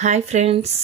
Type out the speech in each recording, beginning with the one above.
Hi friends,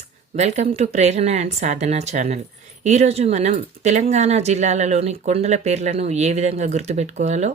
welcome to Prerana and Sadhana channel. ఈరోజు మనం తెలంగాణ జిల్లాలలోని కొండల పేర్లను ఏ విధంగా గుర్తుపెట్టుకోవాలో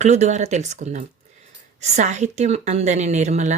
క్లూ ద్వారా తెలుసుకుందాం. సాహిత్యం అందని నిర్మల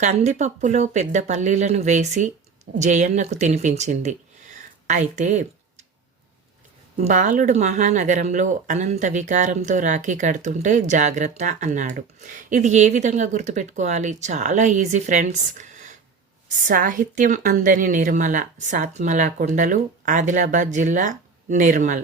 కందిపప్పులో పెద్ద పల్లీలను వేసి జయన్నకు తినిపించింది. అయితే బాలుడు మహానగరంలో అనంత వికారంతో రాఖీ కడుతుంటే జాగ్రత్త అన్నాడు. ఇది ఏ విధంగా గుర్తుపెట్టుకోవాలి? చాలా ఈజీ ఫ్రెండ్స్. సాహిత్యం అందని నిర్మల, సాత్మల కొండలు, ఆదిలాబాద్ జిల్లా, నిర్మల్.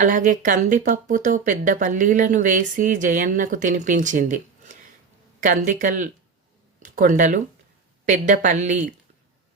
అలాగే కందిపప్పుతో పెద్ద పల్లీలను వేసి జయన్నకు తినిపించింది, కందికల్ కొండలు, పెద్దపల్లి,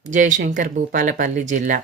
జయశంకర్ భూపాలపల్లి జిల్లా.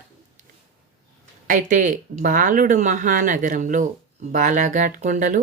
అయితే బాలుడు మహానగరంలో బాలాఘాట్ కొండలు,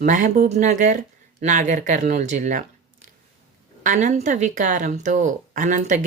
మహబూబ్ నగర్, నాగర్ కర్నూలు జిల్లా. అనంత వికారంతో అనంతగిరి